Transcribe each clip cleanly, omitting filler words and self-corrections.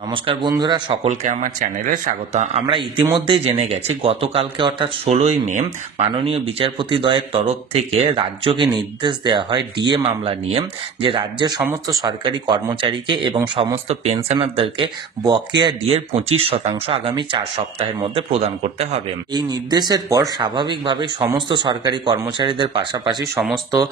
নমস্কার বন্ধুরা, সকলকে আমার চ্যানেলে স্বাগত। আমরা ইতিমধ্যেই জেনে গেছি গতকালকে অর্থাৎ 16ই মে মাননীয় বিচারপতিদ্বয়ের তরফ থেকে রাজ্যকে নির্দেশ দেওয়া হয় ডিএ মামলা নিয়ে, যে রাজ্যের সমস্ত সরকারি কর্মচারীকে এবং সমস্ত পেনশনারদেরকে বকেয়া ডিএর 25% আগামী 4 সপ্তাহের মধ্যে প্রদান করতে হবে। এই নির্দেশের পর স্বাভাবিকভাবে সমস্ত সরকারি কর্মচারীদের পাশাপাশি সমস্ত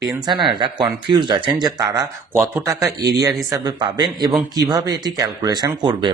পেনশনাররা কনফিউজড আছেন যে তারা কত টাকা এরিয়ার হিসাবে পাবেন এবং কিভাবে এটি ক্যালকুলেশন করবে।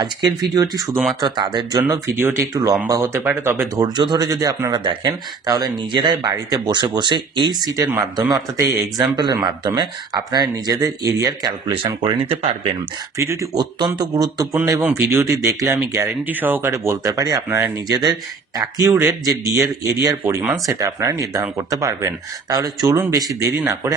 আজকের ভিডিওটি শুধুমাত্র তাদের জন্য। ভিডিওটি একটু লম্বা হতে পারে, তবে ধৈর্য ধরে যদি আপনারা দেখেন তাহলে নিজেরাই বাড়িতে বসে বসে এই সিটের মাধ্যমে অর্থাৎ এই এক্সাম্পলের মাধ্যমে আপনারা নিজেদের এরিয়ার ক্যালকুলেশন করে নিতে পারবেন। ভিডিওটি অত্যন্ত গুরুত্বপূর্ণ এবং ভিডিওটি দেখলে আমি গ্যারেন্টি সহকারে বলতে পারি আপনারা নিজেদের অ্যাকিউরেট যে ডিএর এরিয়ার পরিমাণ সেটা আপনারা নির্ধারণ করতে পারবেন। তাহলে চলুন বেশি দেরি না করে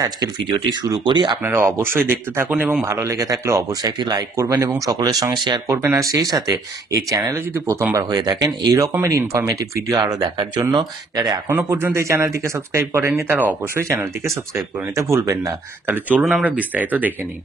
আজকের ভিডিওটি শুরু করি। আপনারা অবশ্যই দেখতে থাকুন এবং ভালো লেগে থাকলে অবশ্যই একটি লাইক করবেন এবং সকলের সঙ্গে শেয়ার করবেন। আর সেই সাথে এই চ্যানেলে যদি প্রথমবার হয়ে থাকেন এই রকমের ইনফরমেটিভ ভিডিও আরও দেখার জন্য যারা এখনো পর্যন্ত এই চ্যানেলটিকে সাবস্ক্রাইব করেননি তারা অবশ্যই চ্যানেলটিকে সাবস্ক্রাইব করে নিতে ভুলবেন না। তাহলে চলুন আমরা বিস্তারিত দেখে নিই।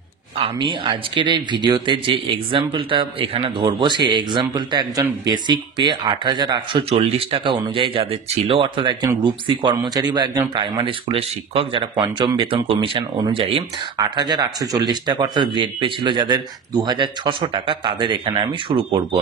আমি আজকের এই ভিডিওতে যে এক্সাম্পলটা এখানে ধরবো সেই এক্সাম্পলটা একজন বেসিক পে 8,840 টাকা অনুযায়ী যাদের ছিল, অর্থাৎ একজন গ্রুপ সি কর্মচারী বা একজন প্রাইমারি স্কুলের শিক্ষক যারা পঞ্চম বেতন কমিশন অনুযায়ী 8,840 টাকা অর্থাৎ গ্রেড পে ছিল যাদের 2,600 টাকা, তাদের এখানে আমি শুরু করব।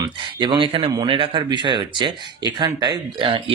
এবং এখানে মনে রাখার বিষয় হচ্ছে এখানটায়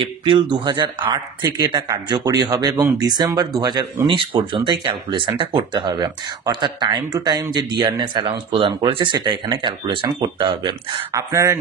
এপ্রিল 2008 থেকে এটা কার্যকরী হবে এবং ডিসেম্বর 2019 পর্যন্ত এই ক্যালকুলেশনটা করতে হবে। অর্থাৎ টাইম টু টাইম যে ডিআরএস অ্যালাউন্স প্রদান করেছে সেটা এখানে ক্যালকুলেশন করতে হবে। আপনারা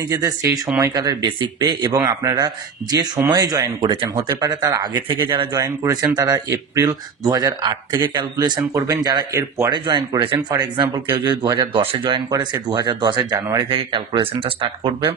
নিজেদের সেই সময়কালের বেসিক পে এবং আপনারা যে সময়ে জয়েন করেছেন, হতে পারে তার আগে থেকে যারা জয়েন করেছেন তারা এপ্রিল 2008 থেকে ক্যালকুলেশন করবেন, যারা এর পরে জয়েন করেছেন ফর এক্সাম্পল কেউ যদি 2010-এ জয়েন করে সে 2010-এর জানুয়ারি থেকে ক্যালকুলেশনটা স্টার্ট করবে।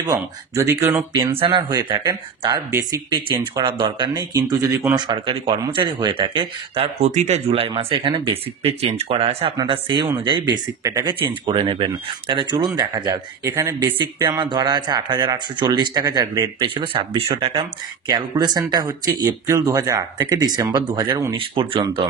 এবং যদি কোনো পেনশনার হয়ে থাকেন তার বেসিক পে চেঞ্জ করার দরকার নেই, কিন্তু যদি কোনো সরকারি কর্মচারী হয়ে থাকে তার প্রতিটা জুলাই মাসে এখানে বেসিক পে চেঞ্জ করা আছে, আপনারা সেই অনুযায়ী বেসিক পেটাকে চেঞ্জ করে নেবেন। তাহলে চলুন দেখা যাক। এখানে বেসিক পে আমার ধরা আছে 8,840 টাকা, যার গ্রেড পে ছিল 2,600 টাকা। ক্যালকুলেশনটা হচ্ছে এপ্রিল 2008 থেকে ডিসেম্বর 2019 পর্যন্ত।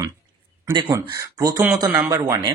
দেখুন, প্রথমত নাম্বার ওয়ানে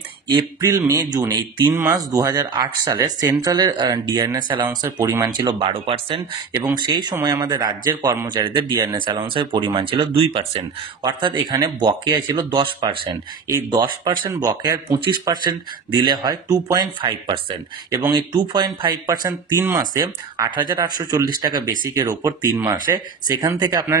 এপ্রিল মে জুন এই 3 মাস 2008 সালের সেন্ট্রালের ডিআরএস অ্যালাউন্সের পরিমাণ ছিল 12% এবং সেই সময় আমাদের রাজ্যের কর্মচারীদের ডিআরএস অ্যালাউন্সের পরিমাণ ছিল 2%, অর্থাৎ এখানে বকেয়া ছিল 10%। এই 10% বকেয়ার 25% দিলে হয় 2.5% এবং এই 2.5% 3 মাসে 8,840 টাকা বেসিকের ওপর 3 মাসে, সেখান থেকে আপনার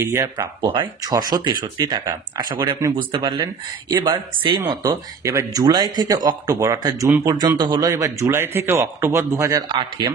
এরিয়ার প্রাপ্য হয় 663 টাকা। আশা করি আপনি বুঝতে পারলেন। এবার সেই মতো এবার জুলাই থেকে অক্টোবর অর্থাৎ জুন পর্যন্ত হলো, এবার জুলাই থেকে অক্টোবর 2008-এ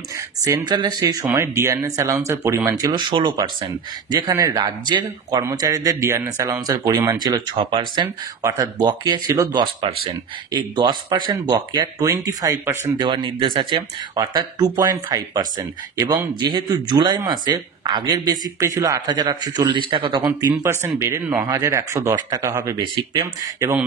সেন্ট্রালের সেই সময় ডিআরএস অ্যালাউন্সের পরিমাণ ছিল 16%, যেখানে রাজ্যের কর্মচারীদের ডিআরএস অ্যালাউন্সের পরিমাণ ছিল 6%, অর্থাৎ বকেয়া ছিল 10%। এই 10% বকেয়া 25% দেওয়ার নির্দেশ আছে, অর্থাৎ 2.5%। এবং যেহেতু জুলাই মাসে আগের বেসিক পে ছিল 8,840 টাকা, তখন 3% বেড়ে 9,110 টাকা হবে বেসিক পে এবং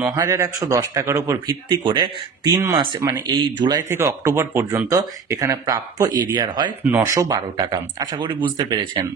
9,110 টাকার উপর ভিত্তি করে 3 মাসে মানে এই জুলাই থেকে অক্টোবর পর্যন্ত এখানে প্রাপ্য এরিয়ার হয় 912 টাকা। আশা করি বুঝতে পেরেছেন।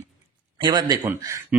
এবার দেখুন,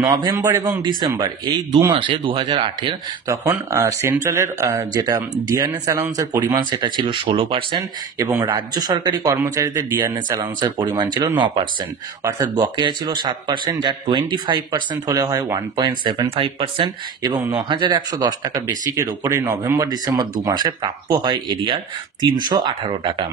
নভেম্বর এবং ডিসেম্বর এই 2 মাসে 2008-এর তখন সেন্ট্রালের যেটা ডিআরএস অ্যালাউন্সের পরিমাণ সেটা ছিল 16% এবং রাজ্য সরকারি কর্মচারীদের ডিআরএস অ্যালাউন্সের পরিমাণ ছিল 9%, অর্থাৎ বকেয়া ছিল 7%, যার 25% হলে হয় 1.75% এবং 9,110 টাকা বেসিকের উপরে নভেম্বর ডিসেম্বর 2 মাসে প্রাপ্য হয় এরিয়ার 318 টাকা।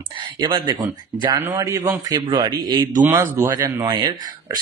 এবার দেখুন, জানুয়ারি এবং ফেব্রুয়ারি এই 2 মাস 2009-এর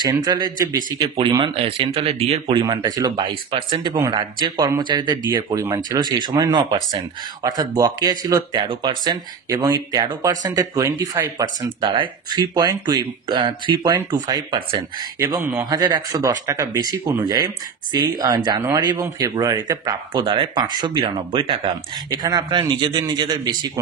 সেন্ট্রালের যে বেসিকের পরিমাণ সেন্ট্রালের ডি এর পরিমাণটা ছিল 22% এবং রাজ্যের কর্মচারীদের ডি এর পরিমাণ ছিল সেই সময় 9%, অর্থাৎ বকেয়া ছিল 13% এবং এই 13%-এর 25% দাঁড়ায় 3.25% এবং 9,110 টাকা বেসিক অনুযায়ী সেই জানুয়ারি এবং ফেব্রুয়ারিতে প্রাপ্য দাঁড়ায় 592 টাকা। এখানে আপনারা নিজেদের বেসিক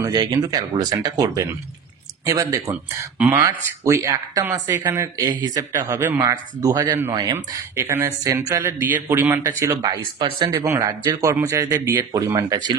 অনুযায়ী কিন্তু ক্যালকুলেশনটা করবেন। এবার দেখুন মার্চ ওই একটা মাসে এখানে হিসেবটা হবে মার্চ 2009 এখানে সেন্ট্রালের ডি এর পরিমাণটা ছিল 22% এবং রাজ্যের কর্মচারীদের ডি এর পরিমাণটা ছিল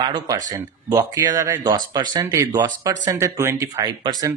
12%। বকেয়া দাঁড়ায় 10%। এই 10%-এর 25%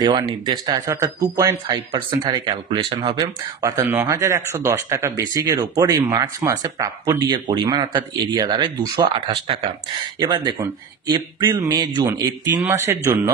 দেওয়ার নির্দেশটা আছে, অর্থাৎ 2.5% হারে ক্যালকুলেশন হবে, অর্থাৎ 9,110 টাকা বেসিকের ওপর এই মার্চ মাসে প্রাপ্য ডি এর পরিমাণ অর্থাৎ এরিয়া দাঁড়ায় 228 টাকা। এবার দেখুন এপ্রিল মে জুন এই 3 মাসের জন্য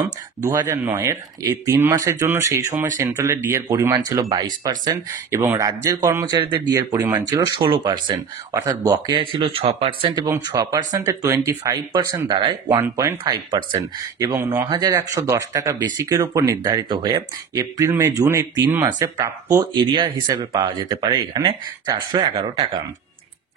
2009-এর এই 3 মাসের জন্য সেই সময় সেন্ট্রালের ডি এর পরিমাণ ছিল 22% এবং রাজ্যের কর্মচারীদের ডি এর পরিমাণ ছিল 16%, অর্থাৎ বকেয়া ছিল 6% এবং 6%-এর 25% দাঁড়ায় 1.5% এবং 9,110 টাকা বেসিকের উপর নির্ধারিত হয়ে এপ্রিল মে জুন এই 3 মাসে প্রাপ্য এরিয়া হিসাবে পাওয়া যেতে পারে এখানে 411 টাকা।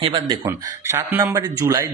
এবার দেখুন 7 নম্বরে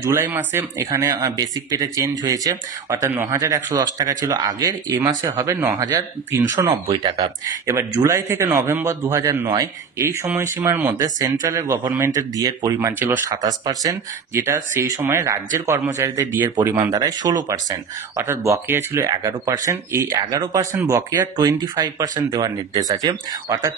জুলাই মাসে এখানে বেসিক পেতে চেঞ্জ হয়েছে, অর্থাৎ 9,110 টাকা ছিল আগের, এই মাসে হবে 9,390 টাকা। এবার জুলাই থেকে নভেম্বর 2009 এই সময়সীমার মধ্যে সেন্ট্রালের গভর্নমেন্টের ডি এর পরিমাণ ছিল 27%, যেটা সেই সময় রাজ্যের কর্মচারীদের ডি এর পরিমাণ দাঁড়ায় 16%, অর্থাৎ বকেয়া ছিল 11%। এই 11% বকেয়া 25% দেওয়ার নির্দেশ আছে, অর্থাৎ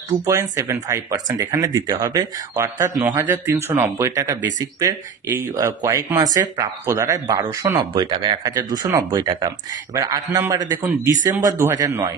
2.75% এখানে দিতে হবে, অর্থাৎ 9,390 টাকা বেসিক পে এই কয়েক মাসে প্রাপ্য দাঁড়ায় 1,290 টাকা, 1,290 টাকা। এবার 8 নম্বরে দেখুন ডিসেম্বর 2009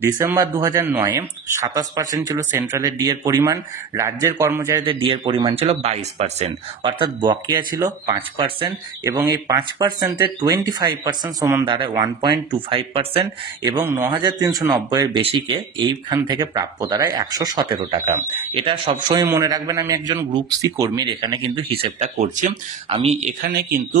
27% ছিল সেন্ট্রালের ডি এর পরিমাণ, রাজ্যের কর্মচারীদের ডি এর পরিমাণ ছিল 22%, অর্থাৎ বকেয়া ছিল 5% এবং এই 5%-এর 25% সমান দাঁড়ায় 1.25% এবং 9,390 এর বেশিকে এইখান থেকে প্রাপ্য দাঁড়ায় 117 টাকা। এটা সবসময় মনে রাখবেন, আমি একজন গ্রুপ সি কর্মীর এখানে কিন্তু হিসেবটা করছি। আমি এখানে কিন্তু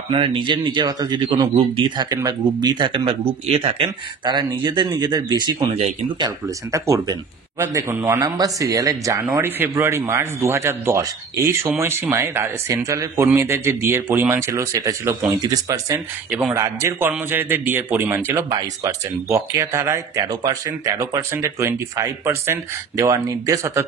আপনারা নিজের অর্থাৎ যদি কোনো গ্রুপ ডি থাকেন বা গ্রুপ বি থাকেন বা গ্রুপ এ থাকেন, তারা নিজেদের বেসিক অনুযায়ী কিন্তু ক্যালকুলেশনটা করবেন। এবার দেখুন 9 নম্বর সিরিয়ালে জানুয়ারি ফেব্রুয়ারি মার্চ 2010 এই সময়সীমায় সেন্ট্রালের কর্মীদের যে ডি এর পরিমাণ ছিল সেটা ছিল 35% এবং রাজ্যের কর্মচারীদের ডি এর পরিমাণ ছিল 22%। বকেয়া ধারায় 13%-এর 25% দেওয়ার নির্দেশ, অর্থাৎ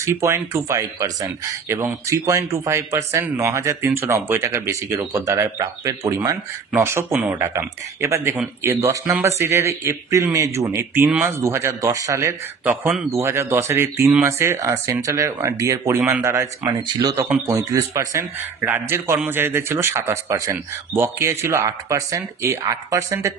3.25% এবং 3.25% 9,390 টাকা বেসিকের উপর দ্বারায় প্রাপ্যের পরিমাণ 915 টাকা। এবার দেখুন 10 নম্বর সিরিয়ালে এপ্রিল মে জুন এই 3 মাস 2010 সালের, তখন 2010-এর এই 3 মাসে সেন্ট্রালের ডি এর পরিমাণ দ্বারা মানে ছিল তখন 35%, রাজ্যের কর্মচারীদের ছিল 27%, বকেয়া ছিল 8%। এই 8%-এর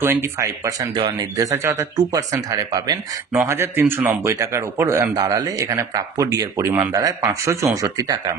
25% দেওয়ার নির্দেশ আছে, অর্থাৎ 2% হারে পাবেন 9,390 টাকার উপর দাঁড়ালে এখানে প্রাপ্য ডি এর পরিমাণ দাঁড়ায় 564 টাকা।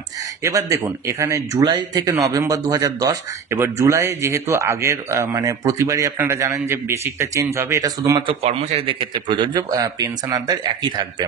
এবার দেখুন এখানে জুলাই থেকে নভেম্বর 2010, এবার জুলাই যেহেতু আগের মানে প্রতিবারই আপনারা জানেন যে বেসিকটা চেঞ্জ হবে, এটা শুধুমাত্র কর্মচারীদের ক্ষেত্রে প্রযোজ্য, পেনশনারদের একই থাকবে।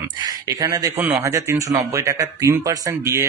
এখানে দেখুন 9,390 টাকা 3% ডিএ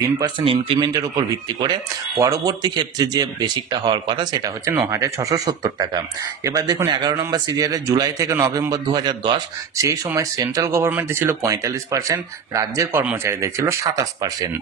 3% ইনক্রিমেন্টের উপর ভিত্তি করে পরবর্তী ক্ষেত্রে যে বেসিকটা হওয়ার কথা সেটা হচ্ছে 9,670 টাকা। এবার দেখুন 11 নম্বর সিরিয়ালে জুলাই থেকে নভেম্বর 2010 সেই সময় সেন্ট্রাল গভর্নমেন্টে ছিল 45%, রাজ্যের কর্মচারীদের ছিল 27%,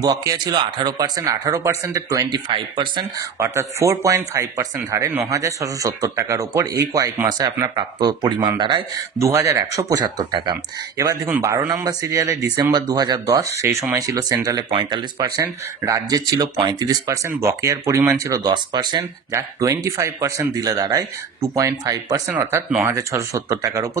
বকেয়া ছিল 18%-এর 25% অর্থাৎ 4.5% হারে 9,670 টাকার উপর এই কয়েক মাসে আপনার প্রাপ্য পরিমাণ দাঁড়ায় 2,175 টাকা। এবার দেখুন 12 নম্বর সিরিয়ালে ডিসেম্বর 2010 সেই সময় ছিল সেন্ট্রালে 45%, রাজ্যের ছিল 35%, বকেয়ার পরিমাণ ছিল 10%, যার 25% দিলে দাঁড়ায় 2.5% অর্থাৎ 9,670 টাকার উপর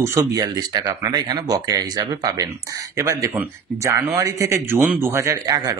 242 টাকা আপনারা এখানে বকেয়া হিসাবে পাবেন। এবার দেখুন জানুয়ারি থেকে জুন 2011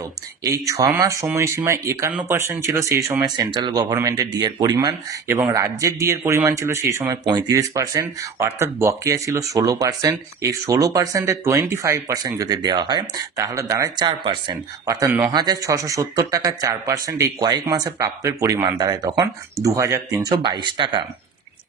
এই 6 মাস সময়সীমায় 51% ছিল সেই সময় সেন্ট্রাল গভর্নমেন্টের ডি এর পরিমাণ এবং রাজ্যের ডি এর পরিমাণ ছিল সেই সময় 35%, অর্থাৎ বকেয়া ছিল 16%। এই 16%-এর 25% যদি দেওয়া হয় তাহলে দাঁড়ায় 4%, অর্থাৎ 9,670 টাকা 4% এই কয়েক মাসে প্রাপ্যের পরিমাণ দাঁড়ায় তখন 2,322 টাকা।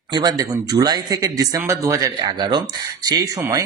এবার দেখুন জুলাই থেকে ডিসেম্বর 2011 সেই সময়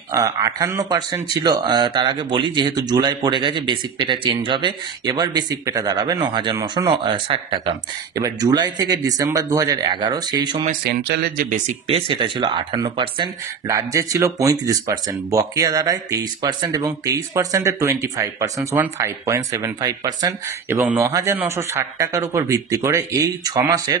58% ছিল। তার আগে বলি যেহেতু জুলাই পড়ে গেছে বেসিক পেটা চেঞ্জ হবে, এবার বেসিক পেটা দাঁড়াবে 9,960 টাকা। এবার জুলাই থেকে ডিসেম্বর 2011 সেই সময় সেন্ট্রালের যে বেসিক পে সেটা ছিল 58%, রাজ্যের ছিল 35%, বকেয়া দাঁড়ায় 23% এবং 23%-এর 25% সমান 5.75% এবং 9,960 টাকার উপর ভিত্তি করে এই 6 মাসের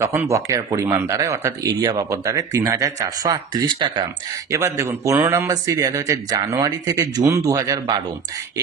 তখন বকেয়ার পরিমাণ দাঁড়ায়, অর্থাৎ এরিয়া এরিয়া বাবদ দাঁড়ায় 3,438 টাকা। এবার দেখুন 15 নম্বর সিরিয়াল হচ্ছে জানুয়ারি থেকে জুন 2012,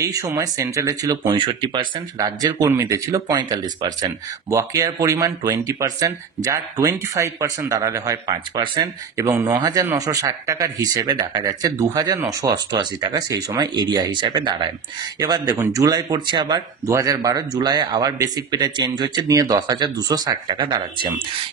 এই সময় সেন্ট্রালে ছিল 65%, রাজ্যের কর্মীদের ছিল 45%, বকেয়ার পরিমাণ 20%, যার 25% দাঁড়ালে হয় 5%, এবং 9,960 টাকার হিসেবে দেখা যাচ্ছে 2,988 টাকা সেই সময় এরিয়া হিসাবে দাঁড়ায়। এবার দেখুন জুলাই পড়ছে আবার 2012, জুলাইয়ে আবার বেসিক পেটা চেঞ্জ হচ্ছে, নিয়ে 10,260 টাকা দাঁড়াচ্ছে।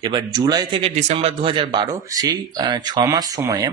এবার জুলাই থেকে ডিসেম্বর 2012 সেই 6 মাস সময়ে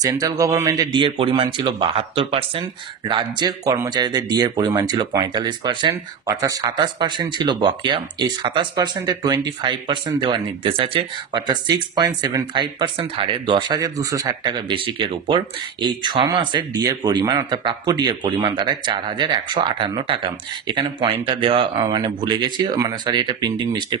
সেন্ট্রাল গভর্নমেন্টের ডি এর পরিমাণ ছিল 72%, রাজ্যের কর্মচারীদের ডি এর পরিমাণ ছিল 45%, অর্থাৎ 27% ছিল বকেয়া। এই 27%-এর 25% দেওয়ার নির্দেশ আছে, অর্থাৎ 6.75% হারে 10,260 টাকা বেসিকের উপর এই 6 মাসের ডি এর পরিমাণ অর্থাৎ প্রাপ্য ডি এর পরিমাণ দাঁড়ায় 4,158 টাকা। এখানে পয়েন্টটা দেওয়া মানে ভুলে গেছি, মানে সরি এটা প্রিন্টিং মিস্টেক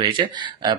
হয়েছে,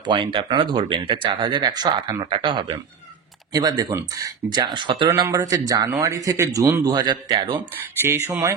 পয়েন্ট আপনারা ধরবেন, এটা 4,158 টাকা হবে। এবার দেখুন 17 নম্বর হচ্ছে জানুয়ারি থেকে জুন 2013, সেই সময়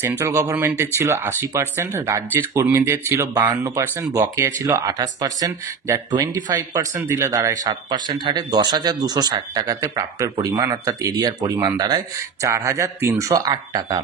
সেন্ট্রাল গভর্নমেন্টের ছিল 80%, রাজ্যের কর্মীদের ছিল 52%, বকেয়া ছিল 28%, যার 25% দিলে দাঁড়ায় 7% হারে 10,260 টাকাতে প্রাপ্যের পরিমাণ অর্থাৎ এরিয়ার পরিমাণ দাঁড়ায় 4,308 টাকা।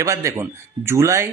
এবার দেখুন জুলাই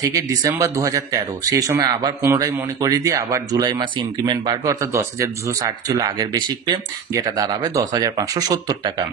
থেকে ডিসেম্বর 2013, সেই সময় আবার পুনরায় মনে করিয়ে দিয়ে আবার জুলাই মাসে ইনক্রিমেন্ট বাড়বে, অর্থাৎ 10,260 ছিল আগের বেসিক পে, যেটা দাঁড়াবে 10,570 টাকা।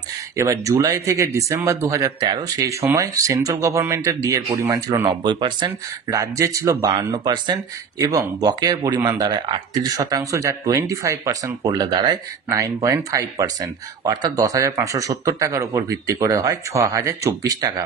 এবার জুলাই থেকে ডিসেম্বর 2013, সেই সময় সেন্ট্রাল গভর্নমেন্টের ডি এর পরিমাণ ছিল 90%, রাজ্যের ছিল 52%, এবং বকেয়ার পরিমাণ দাঁড়ায় 38%, যা 25% করলে দাঁড়ায় 9.5%, অর্থাৎ 10,570 টাকার উপর ভিত্তি করে হয় 6,024 টাকা।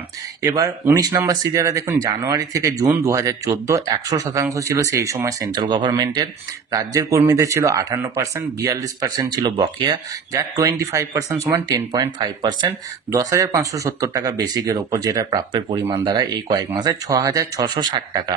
এবার 19 নম্বর সিরিয়ালে দেখুন জানুয়ারি থেকে জুন 2014, 100% ছিল সেই সময় সেন্ট্রাল গভর্নমেন্টের, রাজ্যের কর্মীদের ছিল 58%, 42% ছিল বকেয়া, যার 25% সমান 10.5%, 10,570 টাকা বেসিকের ওপর যেটা প্রাপ্যের পরিমাণ দ্বারায় এই কয়েক মাসে 6,660 টাকা।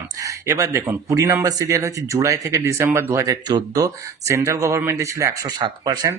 এবার দেখুন 20 নম্বর সিরিয়াল হচ্ছে জুলাই থেকে ডিসেম্বর 2014, সেন্ট্রাল গভর্নমেন্টে ছিল 107%,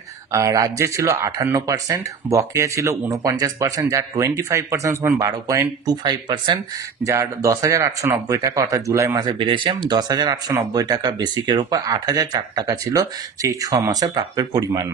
রাজ্যে ছিল 58%, বকেয়া ছিল 49%, যার 25% সমান 12.25%, যার 10,890 টাকা, অর্থাৎ জুলাই মাসে বেড়েছে 10,890 টাকা বেসিকের উপর 8,004 টাকা ছিল সেই 6 মাসে প্রাপ্যের পরিমাণ।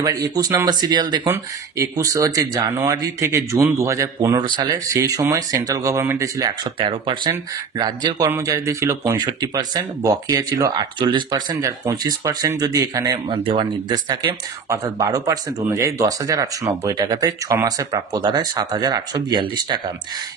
এবার 21 নম্বর সিরিয়াল দেখুন, 21 হচ্ছে জানুয়ারি থেকে জুন 2015 সালে, সেই সময় সেন্ট্রাল গভর্নমেন্টে ছিল 113%, রাজ্যের কর্মচারীদের ছিল 65%, বকেয়া ছিল 48%, যার 25% যদি এখানে দেওয়ার নির্দেশ থাকে, অর্থাৎ 12% অনুযায়ী 10,890 টাকাতে 6 মাসে প্রাপ্য দাঁড়ায় 7,842 টাকা।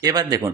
এবার দেখুন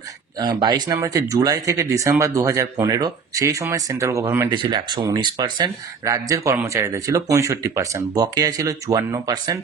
22 নম্বর হচ্ছে জুলাই থেকে ডিসেম্বর 2015, সেই সময় সেন্ট্রাল গভর্নমেন্টে ছিল 119%, রাজ্যের কর্মচারীদের ছিল 65%, বকেয়া ছিল 54%,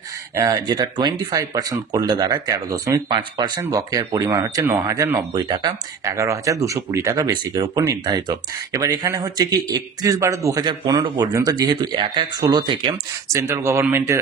যেটা 25% করলে দাঁড়ায় 13.5%, বকেয়ার পরিমাণ হচ্ছে 9,090 টাকা, 11,220 টাকা বেসিকের উপর নির্ধারিত। এবার এখানে হচ্ছে কি 31/12/2015 পর্যন্ত, যেহেতু 1/1/16 থেকে সেন্ট্রাল গভর্নমেন্টের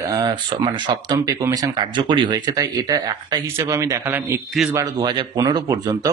মানে সপ্তম পে কমিশন কার্যকরী হয়েছে, তাই এটা একটা হিসেবে আমি দেখালাম 31/12/2015 পর্যন্ত।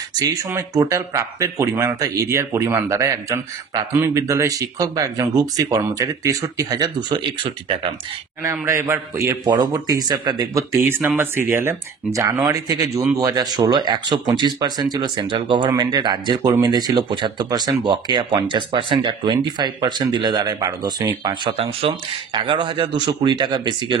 সেই সময় টোটাল প্রাপ্যের পরিমাণ অর্থাৎ এরিয়ার পরিমাণ দ্বারা একজন প্রাথমিক বিদ্যালয়ের শিক্ষক বা একজন গ্রুপ সি কর্মচারী 63,261 টাকা। এখানে আমরা এবার এর পরবর্তী হিসাবটা দেখব 23 নম্বর সিরিয়ালে। জানুয়ারি থেকে জুন 2016 125% ছিল সেন্ট্রাল গভর্নমেন্টের, রাজ্যের কর্মীদের ছিল 75%, বকেয়া 50%, যা 25% দিলে দাঁড়ায় 12.5%, 11,220 টাকা বেসিকের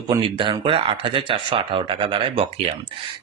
উপর নির্ধারণ করে 8,418 টাকা দাঁড়ায় বকেয়া।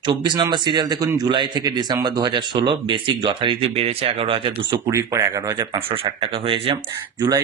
24 নম্বর সিরিয়াল দেখুন, জুলাই থেকে ডিসেম্বর 2016 বেসিক যথারীতি বেড়েছে 11,220 পর 11,560 টাকা হয়েছে। জুলাই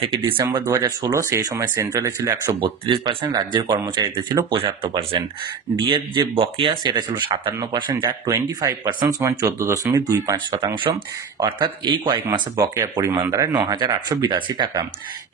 থেকে ডিসেম্বর 2016 সেই সময় সেন্ট্রালে ছিল 132%, রাজ্যের কর্মচারীদের ছিল 75%, ডি এর যে বকেয়া সেটা ছিল 57%, যার 25% সমান 14.25%, অর্থাৎ এই কয়েক মাসে বকেয়ার পরিমাণ দাঁড়ায় 9,882 টাকা।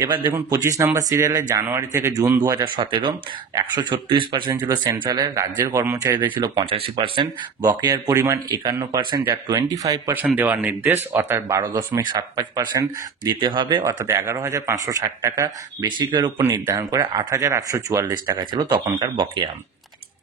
এবার দেখুন 25 নম্বর সিরিয়ালে জানুয়ারি থেকে জুন 2017 136% ছিল সেন্ট্রালের, রাজ্যের কর্মচারীদের ছিল 85%, বকেয়ার পরিমাণ 51%, যার 25% দেওয়ার নির্দেশ, অর্থাৎ 12.75% দিতে হবে, অর্থাৎ 11,560 টাকা বেসিকের উপর নির্ধারণ করে 8,844 টাকা ছিল তখনকার বকেয়া।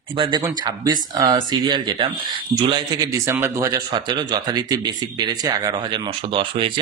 এবার দেখুন 26 সিরিয়াল যেটা জুলাই থেকে ডিসেম্বর 2017 যথারীতি বেসিক বেড়েছে 11,910 হয়েছে।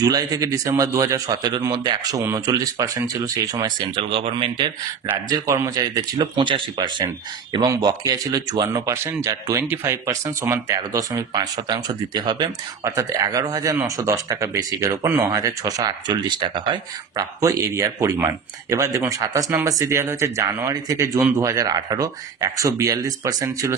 জুলাই থেকে ডিসেম্বর 2017 মধ্যে 139% ছিল সেই সময় সেন্ট্রাল গভর্নমেন্টের, রাজ্যের কর্মচারীদের ছিল 85% এবং বকেয়া ছিল 54%, যার 25% সমান 13.5% দিতে হবে, অর্থাৎ 11,910 টাকা বেসিকের উপর 9,648 টাকা হয় প্রাপ্য এরিয়ার পরিমাণ। এবার দেখুন 27 নম্বর সিরিয়াল হচ্ছে জানুয়ারি থেকে জুন 2018 142% ছিল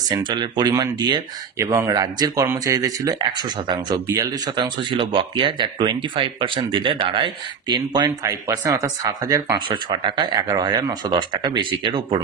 সেন্ট্রালের পরিমাণ ডিএর এবং রাজ্যের কর্মচারীদের ছিল 100%, 42% ছিল বকেয়া, যা 25% দিলে দাঁড়ায় 10.5%, অর্থাৎ 7,506 টাকা 11,910 টাকা বেসিকের উপর।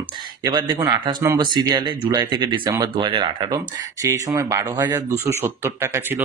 এবার দেখুন 28 নম্বর সিরিয়ালে জুলাই থেকে ডিসেম্বর 2018 সেই সময় 12,270 টাকা ছিল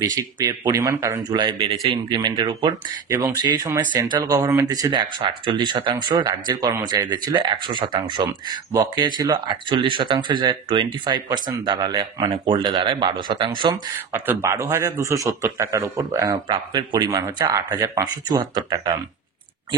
বেসিক পে পরিমাণ, কারণ জুলাই বেড়েছে ইনক্রিমেন্টের উপর, এবং সেই সময় সেন্ট্রাল গভর্নমেন্টের ছিল 148%, রাজ্যের কর্মচারীদের ছিল 100%, বকেয়া ছিল 48%, যা 25% দাঁড়ালে করলে দাঁড়ায় 12%, অর্থাৎ 12,270 টাকার উপর প্রাপ্যের পরিমাণ হচ্ছে 8,574 টাকা।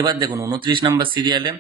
এবার দেখুন 29 নম্বর সিরিয়ালে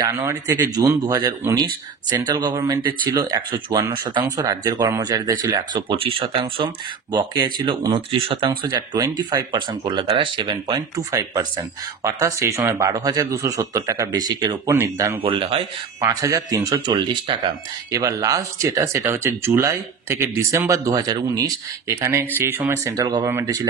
জানুয়ারি থেকে জুন 2019 সেন্ট্রাল গভর্নমেন্টের ছিল 154%, রাজ্যের কর্মচারীদের ছিল 125%, বকেয়া ছিল 29%, যা 25% করলে তারা 7.25%, অর্থাৎ সেই সময় 12,270 টাকা বেসিকের উপর নির্ধারণ করলে হয় 5,340 টাকা। এবার লাস্ট যেটা সেটা হচ্ছে জুলাই থেকে ডিসেম্বর 2019, এখানে সেই সময় সেন্ট্রাল গভর্নমেন্টে ছিল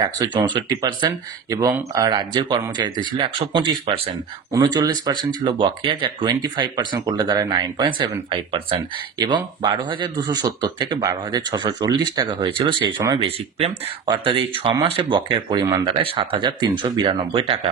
164% এবং রাজ্যের কর্মচারীদের ছিল 125%, 39% ছিল বকেয়া, যা 25% করলে দাঁড়ায় 9.75%, এবং 12,270 থেকে 12,640 টাকা হয়েছিল সেই সময় বেসিক পে, অর্থাৎ এই 6 মাসে বকেয়ার পরিমাণ দাঁড়ায় 7,392 টাকা।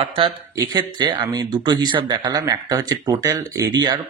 অর্থাৎ এক্ষেত্রে আমি দুটো হিসাব দেখালাম, একটা হচ্ছে টোটাল এরিয়ার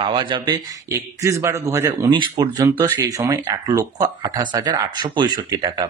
পাওয়া যাবে 31/12/2019 পর্যন্ত, সেই সময় 1,28,865 টাকা,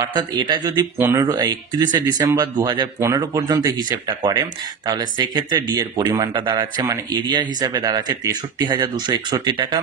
অর্থাৎ এটা যদি 31শে ডিসেম্বর 2015 পর্যন্ত হিসেবটা করে তাহলে সেক্ষেত্রে ডি এর পরিমাণটা দাঁড়াচ্ছে এরিয়ার হিসাবে দাঁড়াচ্ছে 63,261 টাকা।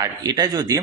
আর এটা যদি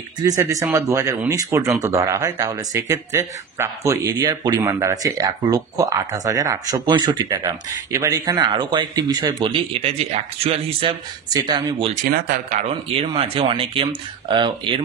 31শে ডিসেম্বর 2019 পর্যন্ত ধরা হয় তাহলে সেক্ষেত্রে প্রাপ্য এরিয়ার পরিমাণ দাঁড়াচ্ছে 1,28,865 টাকা। এবার এখানে আরো কয়েকটি বিষয় বলি, এটা যে অ্যাকচুয়াল হিসাব সেটা আমি বলছি না, তার কারণ এর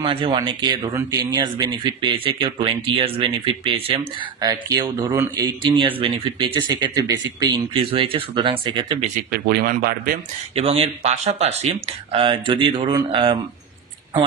মাঝে অনেকে ধরুন 10 ইয়ার্স বেনিফিট পেয়েছে, কেউ 20 ইয়ার্স বেনিফিট পেয়েছে, কেউ ধরুন 18 ইয়ার্স বেনিফিট পেয়েছে, সেক্ষেত্রে বেসিক পে ইনক্রিজ হয়েছে, সুতরাং সেক্ষেত্রে বেসিক পের পরিমাণ বাড়বে। এবং এর পাশাপাশি যদি ধরুন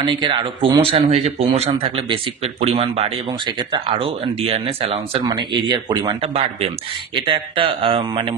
অনেকের আরো প্রমোশন হয়েছে, প্রমোশন থাকলে বেসিক পের পরিমাণ বাড়ে এবং সেক্ষেত্রে আরো ডিআরএস অ্যালাউন্সের এরিয়ার পরিমাণটা বাড়বে। এটা একটা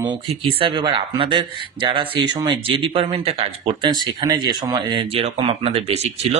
মৌখিক হিসাব। এবার আপনাদের যারা সেই সময় যে ডিপার্টমেন্টে কাজ করতেন সেখানে যে সময় যেরকম আপনাদের বেসিক ছিল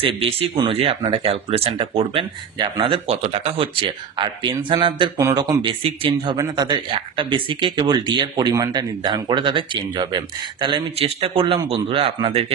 সেই বেসিক অনুযায়ী আপনারা ক্যালকুলেশনটা করবেন যে আপনাদের কত টাকা হচ্ছে। আর পেনশনারদের কোনো রকম বেসিক চেঞ্জ হবে না, তাদের একটা বেসিকে কেবল ডিএর পরিমাণটা নির্ধারণ করে তাদের চেঞ্জ হবে। তাহলে আমি চেষ্টা করলাম বন্ধুরা আপনাদেরকে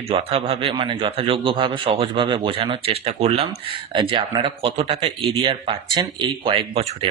যথাযোগ্যভাবে সহজভাবে বোঝানোর চেষ্টা করলাম যে আপনারা কত টাকা এরিয়ার পাচ্ছেন এই কয়েক বছরে।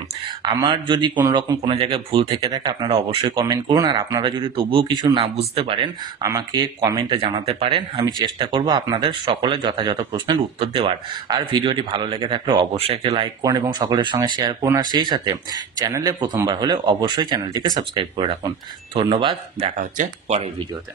আমার যদি কোনো রকম কোনো জায়গায় ভুল থেকে থাকে আপনারা অবশ্যই কমেন্ট করুন, আর আপনারা যদি তবুও কিছু না বুঝতে পারেন আমাকে কমেন্টে জানাতে পারেন, আমি চেষ্টা করব আপনাদের সকলের যথাযথ প্রশ্নের উত্তর দেওয়ার। আর ভিডিওটি ভালো লেগে থাকলে অবশ্যই একটা লাইক করুন এবং সকলের সঙ্গে শেয়ার করুন, আর সেই সাথে চ্যানেলে প্রথমবার হলে অবশ্যই চ্যানেলটিকে সাবস্ক্রাইব করে রাখুন। ধন্যবাদ, দেখা হচ্ছে পরের ভিডিওতে।